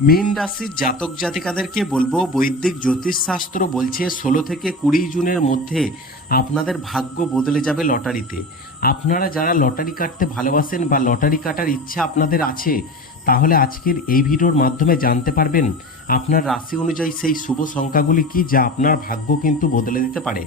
মীন রাশির জাতক জাতিকাদেরকে বলবো, বৈদিক জ্যোতিষশাস্ত্র বলছে 16 থেকে 20 জুনের মধ্যে আপনাদের ভাগ্য বদলে যাবে লটারিতে। আপনারা যারা লটারি কাটতে ভালোবাসেন বা লটারি কাটার ইচ্ছা আপনাদের আছে, তাহলে আজকের এই ভিডিওর মাধ্যমে জানতে পারবেন আপনার রাশি অনুযায়ী সেই শুভ সংখ্যাগুলি কি, যা আপনার ভাগ্য কিন্তু বদলে দিতে পারে।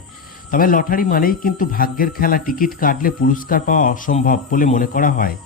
তবে লটারি মানেই কিন্তু ভাগ্যের খেলা, টিকিট কাটলে পুরস্কার পাওয়া অসম্ভব বলে মনে করা হয়।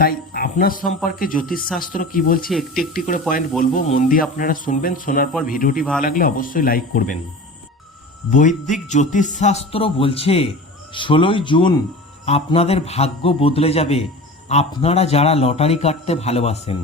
তাই আপনার সম্পর্কে জ্যোতিষশাস্ত্র কি বলছে একটি একটি করে পয়েন্ট বলবো, মন দিয়ে আপনারা শুনবেন। শোনার পর ভিডিওটি ভালো লাগলে অবশ্যই লাইক করবেন। বৈদিক জ্যোতিষশাস্ত্র বলছে 16ই জুন আপনাদের ভাগ্য বদলে যাবে, আপনারা যারা লটারি কাটতে ভালোবাসেন।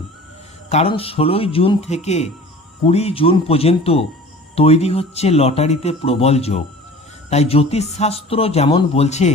কারণ 16ই জুন থেকে 20 জুন পর্যন্ত তৈরি হচ্ছে লটারিতে প্রবল যোগ। তাই জ্যোতিষশাস্ত্র যেমন বলছে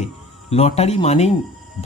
লটারি মানেই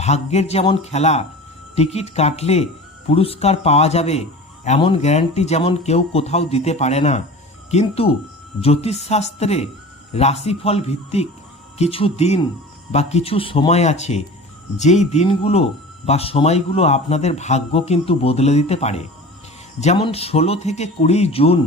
ভাগ্যের যেমন খেলা, টিকিট কাটলে পুরস্কার পাওয়া যাবে এমন গ্যারান্টি যেমন কেউ কোথাও দিতে পারে না, কিন্তু জ্যোতিষশাস্ত্রে রাশিফল ভিত্তিক কিছু দিন বা কিছু সময় আছে, যেই দিনগুলো বা সময়গুলো আপনাদের ভাগ্য কিন্তু বদলে দিতে পারে। যেমন 16 থেকে 20 জুন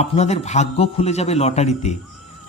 আপনাদের ভাগ্য খুলে যাবে লটারিতে।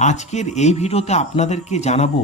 আজকের এই ভিডিওতে আপনাদেরকে জানাবো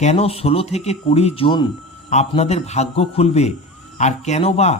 কেন 16 থেকে 20 জুন আপনাদের ভাগ্য খুলবে, আর কেন বা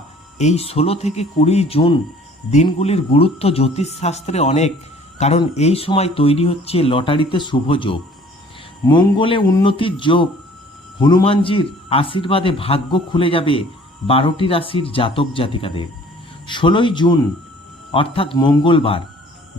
এই 16 থেকে 20 জুন দিনগুলির গুরুত্ব জ্যোতিষশাস্ত্রে অনেক। কারণ এই সময় তৈরি হচ্ছে লটারিতে শুভ যোগ, মঙ্গলে উন্নতির যোগ, হনুমানজির আশীর্বাদে ভাগ্য খুলে যাবে 12টি রাশির জাতক জাতিকাদের। 16ই জুন অর্থাৎ মঙ্গলবার,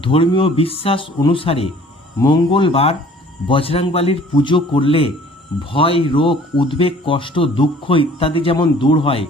ধর্মীয় বিশ্বাস অনুসারে মঙ্গলবার বজরংবলীর পুজো করলে ভয়, রোগ, উদ্বেগ, কষ্ট, দুঃখ ইত্যাদি যেমন দূর হয়,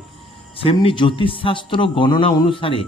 সেমনি জ্যোতিষশাস্ত্র গণনা অনুসারে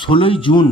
16ই জুন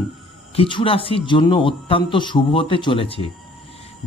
কিছু রাশির জন্য অত্যন্ত শুভ হতে চলেছে।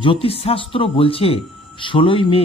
জ্যোতিষশাস্ত্র বলছে 16ই মে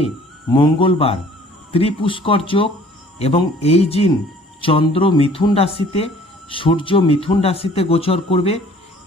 মঙ্গলবার ত্রিপুষ্কর যোগ, এবং এই দিন চন্দ্র মিথুন রাশিতে, সূর্য মিথুন রাশিতে গোচর করবে।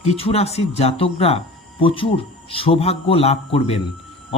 কিছু রাশির জাতকরা প্রচুর সৌভাগ্য লাভ করবেন,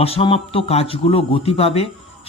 অসমাপ্ত কাজগুলো গতি পাবে,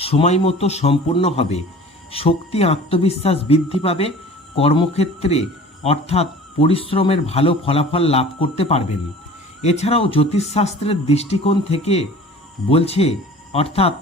সময় মতো সম্পূর্ণ হবে, শক্তি আত্মবিশ্বাস বৃদ্ধি পাবে, কর্মক্ষেত্রে অর্থাৎ পরিশ্রমের ভালো ফলাফল লাভ করতে পারবেন। এছাড়াও জ্যোতিষশাস্ত্রের দৃষ্টিকোণ থেকে বলছে, অর্থাৎ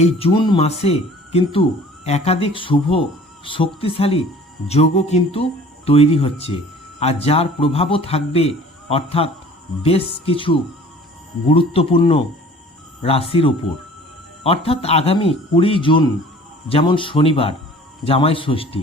এই জুন মাসে কিন্তু একাধিক শুভ শক্তিশালী যোগও কিন্তু তৈরি হচ্ছে, আর যার প্রভাবও থাকবে অর্থাৎ বেশ কিছু গুরুত্বপূর্ণ রাশির ওপর। অর্থাৎ আগামী 20 জুন যেমন শনিবার জামাই ষষ্ঠী,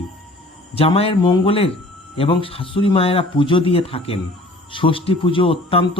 জামাইয়ের মঙ্গলের এবং শাশুড়ি মায়েরা পুজো দিয়ে থাকেন। ষষ্ঠী পুজো অত্যন্ত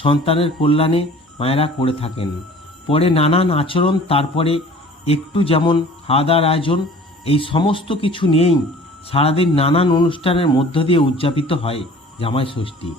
সন্তানের কল্যাণে মায়েরা করে থাকেন। পরে নানান আচরণ, তারপরে একটু যেমন খাওয়া দাওয়ার আয়োজন, এই সমস্ত কিছু নিয়েই সারাদিন নানান অনুষ্ঠানের মধ্য দিয়ে উদযাপিত হয় জামাই ষষ্ঠী।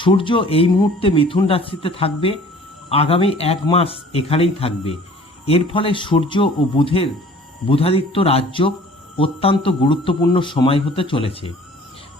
সূর্য এই মুহূর্তে মিথুন রাশিতে থাকবে, আগামী 1 মাস এখানেই থাকবে। এর ফলে সূর্য ও বুধের বুধাদিত্য রাজযোগ অত্যন্ত গুরুত্বপূর্ণ সময় হতে চলেছে।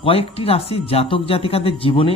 কয়েকটি রাশির জাতক জাতিকাদের জীবনে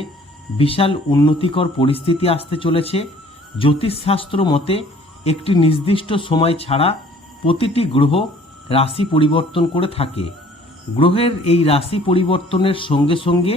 বিশাল উন্নতিকর পরিস্থিতি আসতে চলেছে। জ্যোতিষশাস্ত্র মতে একটি নির্দিষ্ট সময় ছাড়া প্রতিটি গ্রহ রাশি পরিবর্তন করে থাকে। গ্রহের এই রাশি পরিবর্তনের সঙ্গে সঙ্গে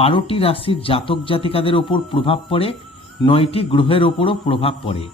12টি রাশির জাতক জাতিকাদের ওপর প্রভাব পড়ে, 9টি গ্রহের ওপরও প্রভাব পড়ে,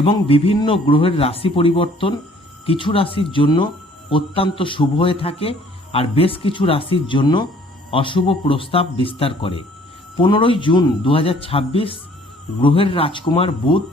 এবং বিভিন্ন গ্রহের রাশি পরিবর্তন কিছু রাশির জন্য অত্যন্ত শুভ হয়ে থাকে, আর বেশ কিছু রাশির জন্য অশুভ প্রস্তাব বিস্তার করে। 15ই জুন 2026 গ্রহের রাজকুমার বুধ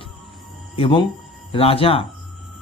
এবং রাজা,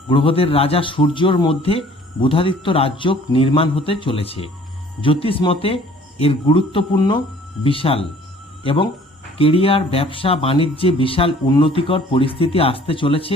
গ্রহদের রাজা সূর্যর মধ্যে বুধাদিত্য রাজযোগ নির্মাণ হতে চলেছে। জ্যোতিষ মতে এর গুরুত্বপূর্ণ বিশাল, এবং কেরিয়ার, ব্যবসা বাণিজ্যে বিশাল উন্নতিকর পরিস্থিতি আসতে চলেছে।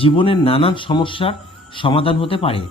জীবনের নানান সমস্যার সমাধান হতে পারে।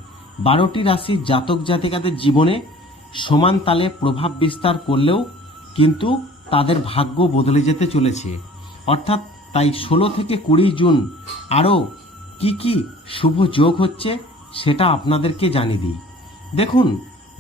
12টি রাশির জাতক জাতিকাদের জীবনে সমান তালে প্রভাব বিস্তার করলেও কিন্তু তাদের ভাগ্য বদলে যেতে চলেছে। অর্থাৎ তাই 16 থেকে 20 জুন আরও কি শুভ যোগ হচ্ছে সেটা আপনাদেরকে জানিয়ে দিই। দেখুন,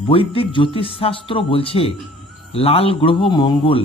বৈদিক জ্যোতিষশাস্ত্র বলছে লাল গ্রহ মঙ্গল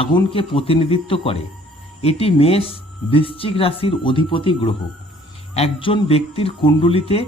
আগুনকে প্রতিনিধিত্ব করে। এটি মেষ বৃশ্চিক রাশির অধিপতি গ্রহ। একজন ব্যক্তির কুণ্ডলিতে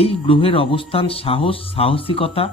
এই গ্রহের অবস্থান সাহস, সাহসিকতা,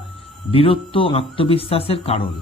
বীরত্ব, আত্মবিশ্বাসের কারণ।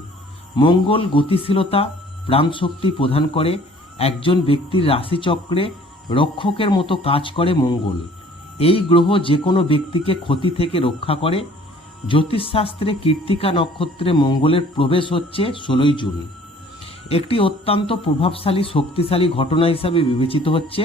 মঙ্গল গতিশীলতা প্রাণশক্তি প্রদান করে। একজন ব্যক্তির রাশিচক্রে রক্ষকের মতো কাজ করে মঙ্গল। এই গ্রহ যে কোনো ব্যক্তিকে ক্ষতি থেকে রক্ষা করে। জ্যোতিষশাস্ত্রে কৃত্তিকা নক্ষত্রে মঙ্গলের প্রবেশ হচ্ছে 16ই জুন। একটি অত্যন্ত প্রভাবশালী শক্তিশালী ঘটনা হিসাবে বিবেচিত হচ্ছে।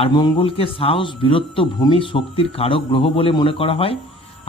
আর মঙ্গলকে সাহস, বীরত্ব, ভূমি, শক্তির কারক গ্রহ বলে মনে করা হয়।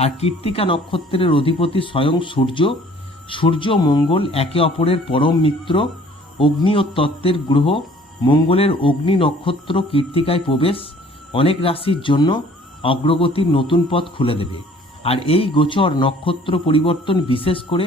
আর কৃত্তিকা নক্ষত্রের অধিপতি স্বয়ং সূর্য। সূর্য মঙ্গল একে অপরের পরম মিত্র। অগ্নি ও তত্ত্বের গ্রহ। মঙ্গলের অগ্নি নক্ষত্র কৃত্তিকায় প্রবেশ অনেক রাশির জন্য অগ্রগতির নতুন পথ খুলে দেবে। আর এই গোচর নক্ষত্র পরিবর্তন বিশেষ করে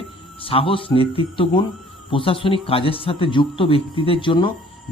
সাহস, নেতৃত্বগুণ, প্রশাসনিক কাজের সাথে যুক্ত ব্যক্তিদের জন্য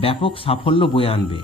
ব্যাপক সাফল্য বয়ে আনবে।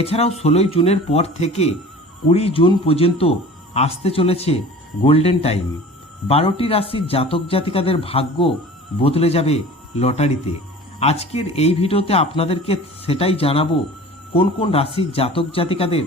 এছাড়াও 16ই জুনের পর থেকে 20 জুন পর্যন্ত আসতে চলেছে গোল্ডেন টাইম। 12টি রাশির জাতক জাতিকাদের ভাগ্য বদলে যাবে লটারিতে। আজকের এই ভিডিওতে আপনাদেরকে সেটাই জানাবো, কোন কোন রাশির জাতক জাতিকাদের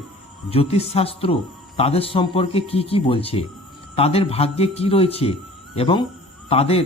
জ্যোতিষশাস্ত্র তাদের সম্পর্কে কি বলছে, তাদের ভাগ্যে কি রয়েছে এবং তাদের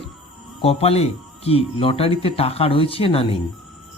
কপালে কি লটারিতে টাকা রয়েছে না নেই।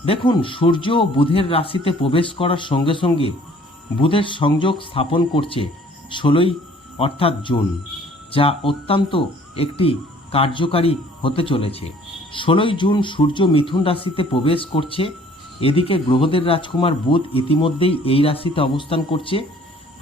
দেখুন, সূর্য ও বুধের রাশিতে প্রবেশ করার সঙ্গে সঙ্গে বুধের সংযোগ স্থাপন করছে 16ই অর্থাৎ জুন, যা অত্যন্ত একটি কার্যকারী হতে চলেছে। 16ই জুন সূর্য মিথুন রাশিতে প্রবেশ করছে। এদিকে গ্রহদের রাজকুমার বুধ ইতিমধ্যেই এই রাশিতে অবস্থান করছে।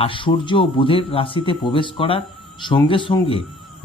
আর সূর্য ও বুধের রাশিতে প্রবেশ করার সঙ্গে সঙ্গে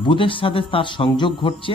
বুধের সাথে তার সংযোগ ঘটছে।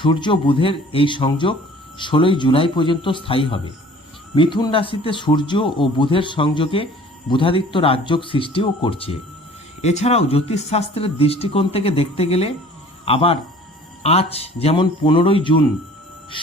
সূর্য বুধের এই সংযোগ 16ই জুলাই পর্যন্ত স্থায়ী হবে। মিথুন রাশিতে সূর্য ও বুধের সংযোগে বুধাদিত্য রাজযোগ সৃষ্টিও করছে। এছাড়াও জ্যোতিষশাস্ত্রের দৃষ্টিকোণ থেকে দেখতে গেলে আবার আজ যেমন 15ই জুন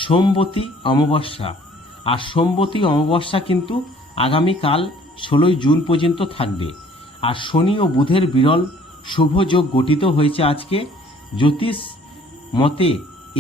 সোমবতী অমাবস্যা, আর সোমবতী অমাবস্যা কিন্তু আগামীকাল 16ই জুন পর্যন্ত থাকবে। আর শনি ও বুধের বিরল শুভ যোগ গঠিত হয়েছে আজকে। জ্যোতিষ মতে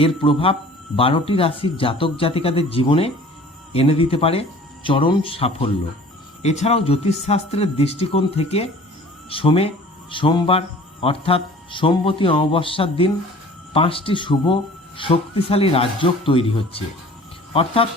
এর প্রভাব 12টি রাশির জাতক জাতিকাদের জীবনে এনে দিতে পারে চরম সাফল্য। এছাড়াও জ্যোতিষশাস্ত্রের দৃষ্টিকোণ থেকে সোমবার অর্থাৎ সোমবতী অমাবস্যার দিন 5টি শুভ শক্তিশালী রাজযোগ তৈরি হচ্ছে। অর্থাৎ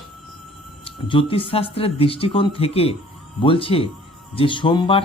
জ্যোতিষশাস্ত্রের দৃষ্টিকোণ থেকে বলছে যে সোমবার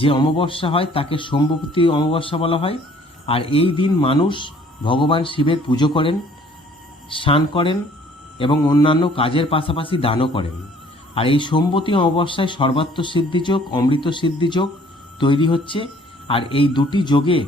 যে অমাবস্যা হয় তাকে সোমবতী অমাবস্যা বলা হয়। আর এই দিন মানুষ ভগবান শিবের পুজো করেন, স্নান করেন এবং অন্যান্য কাজের পাশাপাশি দানও করেন। আর এই সোমবতী অমাবস্যায় সর্বাত্ম সিদ্ধিযোগ, অমৃত সিদ্ধিযোগ তৈরি হচ্ছে। আর এই দুটি যোগে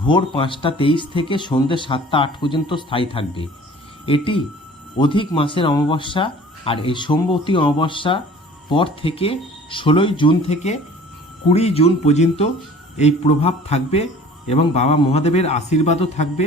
ভোর 5টা 23 থেকে সন্ধ্যে 7টা 8 পর্যন্ত স্থায়ী থাকবে। এটি অধিক মাসের অমাবস্যা। আর এই সোমবতী অমাবস্যা পর থেকে 16ই জুন থেকে 20 জুন পর্যন্ত এই প্রভাব থাকবে এবং বাবা মহাদেবের আশীর্বাদও থাকবে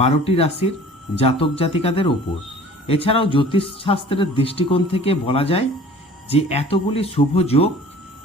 12টি রাশির জাতক জাতিকাদের ওপর। এছাড়াও জ্যোতিষশাস্ত্রের দৃষ্টিকোণ থেকে বলা যায় যে এতগুলি শুভ যোগ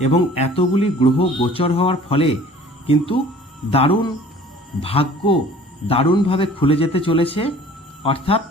এবং এতগুলি গ্রহ গোচর হওয়ার ফলে কিন্তু দারুণ ভাগ্য দারুণভাবে খুলে যেতে চলেছে। অর্থাৎ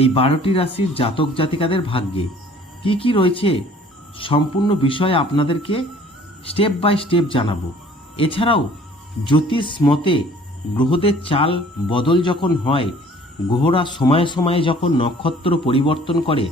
এই 12টি রাশির জাতক জাতিকাদের ভাগ্যে কি রয়েছে সম্পূর্ণ বিষয় আপনাদেরকে স্টেপ বাই স্টেপ জানাবো। এছাড়াও জ্যোতিষ মতে গ্রহদের চাল বদল যখন হয়, গ্রহরা সময়ে সময়ে যখন নক্ষত্র পরিবর্তন করে,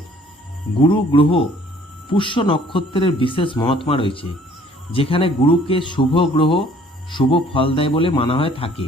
গুরু গ্রহ পুষ্য নক্ষত্রের বিশেষ মহাত্মা রয়েছে, যেখানে গুরুকে শুভ গ্রহ, শুভ ফল দেয় বলে মানা হয়ে থাকে।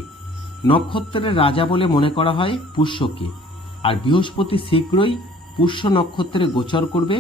নক্ষত্রের রাজা বলে মনে করা হয় পুষ্যকে। আর বৃহস্পতি শীঘ্রই পুষ্য নক্ষত্রে গোচর করবে,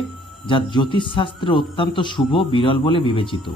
যা জ্যোতিষশাস্ত্রে অত্যন্ত শুভ বিরল বলে বিবেচিত।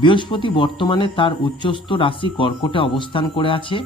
বৃহস্পতি বর্তমানে তার উচ্চস্থ রাশি কর্কটে অবস্থান করে আছে।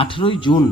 18ই জুন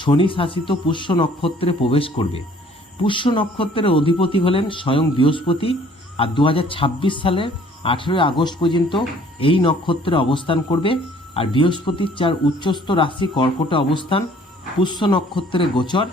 শনি শাসিত পুষ্য নক্ষত্রে প্রবেশ করবে। পুষ্য নক্ষত্রের অধিপতি হলেন স্বয়ং বৃহস্পতি। আর 2026 সালের 18ই আগস্ট পর্যন্ত এই নক্ষত্রে অবস্থান করবে। আর বৃহস্পতির যার উচ্চস্থ রাশি কর্কটে অবস্থান, পুষ্য নক্ষত্রে গোচর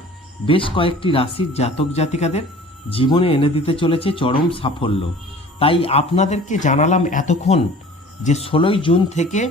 বেশ কয়েকটি রাশির জাতক জাতিকাদের জীবনে এনে দিতে চলেছে চরম সাফল্য। তাই আপনাদেরকে জানালাম এতক্ষণ যে 16ই জুন থেকে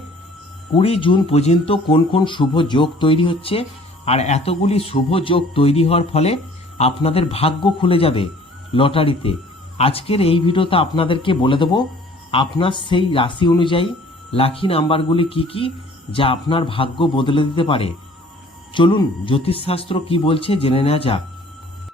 20 জুন পর্যন্ত কোন কোন শুভ যোগ তৈরি হচ্ছে। আর এতগুলি শুভ যোগ তৈরি হওয়ার ফলে আপনাদের ভাগ্য খুলে যাবে লটারিতে। আজকের এই ভিডিওতে আপনাদেরকে বলে দেব আপনার সেই রাশি অনুযায়ী লাকি নাম্বারগুলি কি যা আপনার ভাগ্য বদলে দিতে পারে। চলুন জ্যোতিষশাস্ত্র কি বলছে জেনে নেওয়া যাক।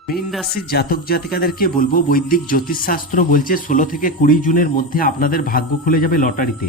মীন রাশির জাতক জাতিকাদেরকে বলবো, বৈদিক জ্যোতিষশাস্ত্র বলছে 16 থেকে 20 জুনের মধ্যে আপনাদের ভাগ্য খুলে যাবে লটারিতে।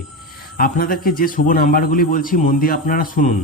আপনাদেরকে যে শুভ নাম্বারগুলি বলছি মন দিয়ে আপনারা শুনুন।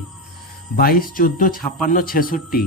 22, 14, 56, 66,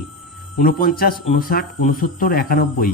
49, 59, 69, 91,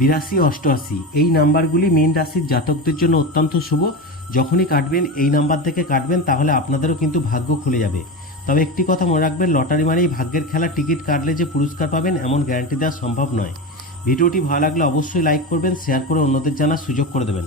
82, 88 এই নাম্বারগুলি মীন রাশির জাতকদের জন্য অত্যন্ত শুভ। যখনই কাটবেন এই নাম্বার থেকে কাটবেন, তাহলে আপনাদেরও কিন্তু ভাগ্য খুলে যাবে। তবে একটি কথা মনে রাখবেন, লটারি মানেই ভাগ্যের খেলা। টিকিট কাটলে যে পুরস্কার পাবেন এমন গ্যারান্টি দেওয়া সম্ভব নয়। ভিডিওটি ভালো লাগলে অবশ্যই লাইক করবেন, শেয়ার করে অন্যদের জানার সুযোগ করে দেবেন।